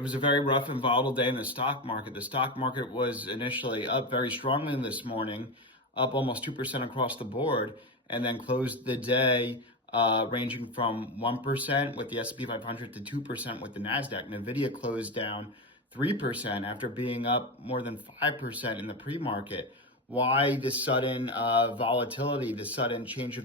It was a very rough and volatile day in the stock market. The stock market was initially up very strongly this morning, up almost 2% across the board, and then closed the day ranging from 1% with the S&P 500 to 2% with the NASDAQ. NVIDIA closed down 3% after being up more than 5% in the pre-market. Why this sudden volatility, this sudden change of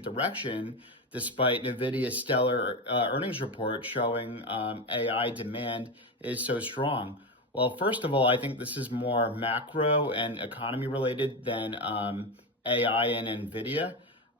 direction, despite NVIDIA's stellar earnings report showing AI demand is so strong? Well, first of all, I think this is more macro and economy related than AI and NVIDIA.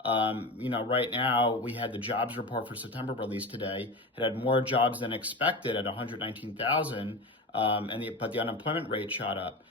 Right now we had the jobs report for September released today. It had more jobs than expected at 119,000, but the unemployment rate shot up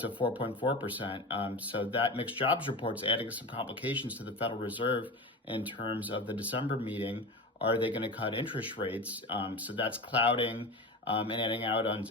to 4.4%. So that mixed jobs report's adding some complications to the Federal Reserve in terms of the December meeting. Are they going to cut interest rates? So that's clouding and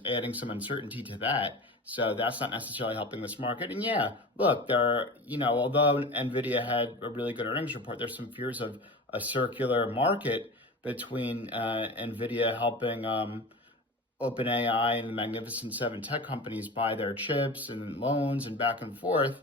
adding some uncertainty to that. So that's not necessarily helping this market. And yeah, look, although NVIDIA had a really good earnings report, there's some fears of a circular market between NVIDIA helping OpenAI and the Magnificent Seven tech companies buy their chips and loans and back and forth.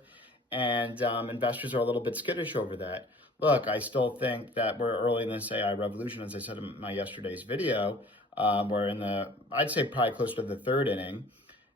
And investors are a little bit skittish over that. Look, I still think that we're early in this AI revolution, as I said in my yesterday's video. We're I'd say probably close to the third inning.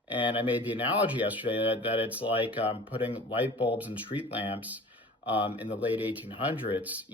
And I made the analogy yesterday that it's like putting light bulbs in street lamps in the late 1800s,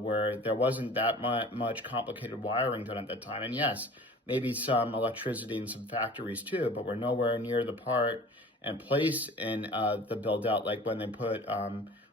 where there wasn't that much complicated wiring done at that time. And yes, maybe some electricity in some factories too, but we're nowhere near the part and place in the build out like when they put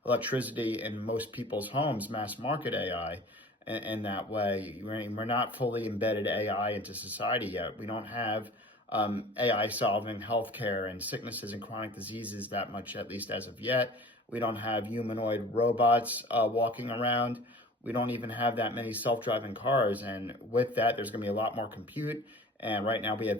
electricity in most people's homes, mass market AI. In that way, we're not fully embedded AI into society yet. We don't have AI solving healthcare and sicknesses and chronic diseases that much, at least as of yet. We don't have humanoid robots walking around. We don't even have that many self-driving cars. And with that, there's going to be a lot more compute. And right now we have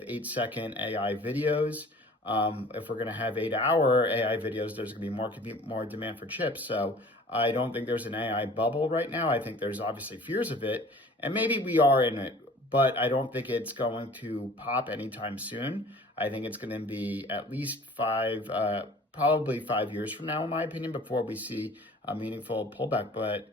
8-second AI videos. If we're going to have 8-hour AI videos, there's going to be more demand for chips. So I don't think there's an AI bubble right now. I think there's obviously fears of it, and maybe we are in it, but I don't think it's going to pop anytime soon. I think it's going to be at least probably 5 years from now, in my opinion, before we see a meaningful pullback. But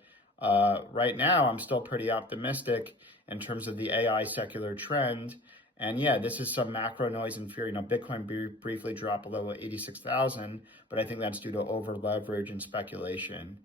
right now, I'm still pretty optimistic in terms of the AI secular trend. And yeah, this is some macro noise and fear. Bitcoin briefly dropped below 86,000, but I think that's due to over leverage and speculation,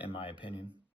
in my opinion.